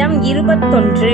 சங்கீதம் 21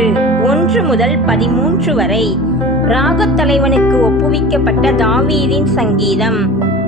1 முதல் 13 வரை. ராகத் தலைவனுக்கு ஒப்புவிக்கப்பட்ட தாவீதின் சங்கீதம்.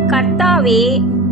கர்த்தாவே,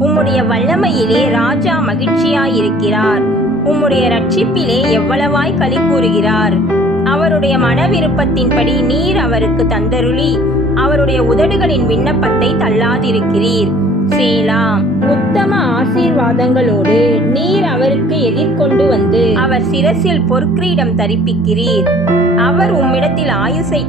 உம்முடைய வல்லமையிலே ராஜா மகிழ்ச்சியாயிருக்கிறார். உம்முடைய இரட்சிப்பிலே எவ்வளவாய் களி கூறுகிறார். அவருடைய மன விருப்பத்தின்படி நீர் அவருக்கு தந்தருளி அவருடைய உதடுகளின் விண்ணப்பத்தை தள்ளாதிருக்கிறீர். சேலா. உத்தம ஆசீர்வாதங்களோடு நீர் அவருக்கு எதிர்கொண்டு வந்து அவர் சிரசில் பொற்கிரீடம் தரிப்பிக்கிறீர். அவர் உம்மிடத்தில் ஆயுசை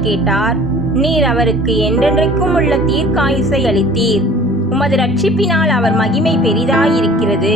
கேட்டார். நீர் அவருக்கு என்றென்றைக்கும் உள்ள தீர்க்காயுசை அளித்தீர். உமது ரட்சிப்பினால் அவர் மகிமை பெரிதாயிருக்கிறது.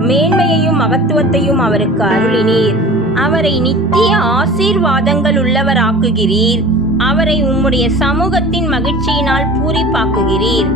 மேன்மையையும் மகத்துவத்தையும் அவருக்கு அருளினீர். அவரை நித்திய ஆசீர்வாதங்கள் உள்ளவராக்குகிறீர். அவரை உம்முடைய சமூகத்தின் மகிழ்ச்சியினால் பூரிப்பாக்குகிறீர்.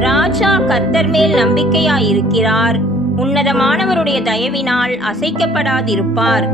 ராஜா கர்த்தர் மேல் நம்பிக்கையாயிருக்கிறார். உன்னதமானவருடைய தயவினால் அசைக்கப்படாதிருப்பார்.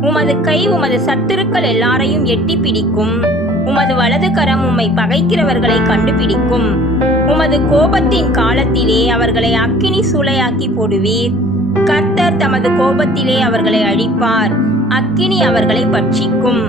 உமது கை உமது சத்துருக்கள் எல்லாரையும் எட்டி பிடிக்கும். உமது வலது கரம் உம்மை பகைக்கிறவர்களை கண்டுபிடிக்கும். உமது கோபத்தின் காலத்திலே அவர்களை அக்கினி சூளையாக்கி போடுவீர். கர்த்தர் தமது கோபத்திலே அவர்களை அழிப்பார். அக்கினி அவர்களை பட்சிக்கும்.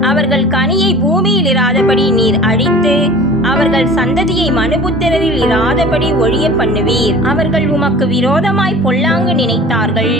அவர்கள் கனியை பூமியில் இராதபடி நீர் அழித்து அவர்கள் சந்ததியை மனுபுத்திரரில் இராதபடி ஒழிய பண்ணுவீர். அவர்கள் உமக்கு விரோதமாய் பொல்லாங்கு நினைத்தார்கள்.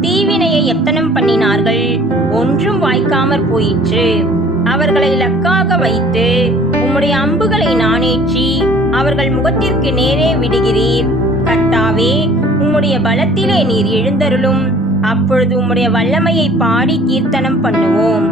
தீவினையை எத்தனம் பண்ணினார்கள். ஒன்றும் வாய்க்காமற் போயிற்று. அவர்களை இலக்காக வைத்து உம்முடைய அம்புகளை நாணேற்றி அவர்கள் முகத்திற்கு நேரே விடுகிறீர். கர்த்தாவே, உம்முடைய பலத்திலே நீர் எழுந்தருளும். அப்பொழுது உம்முடைய வல்லமையை பாடி கீர்த்தனம் பண்ணுவோம்.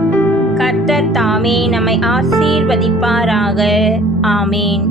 கர்த்தர் தாமே நம்மை ஆசீர்வதிப்பாராக. ஆமேன்.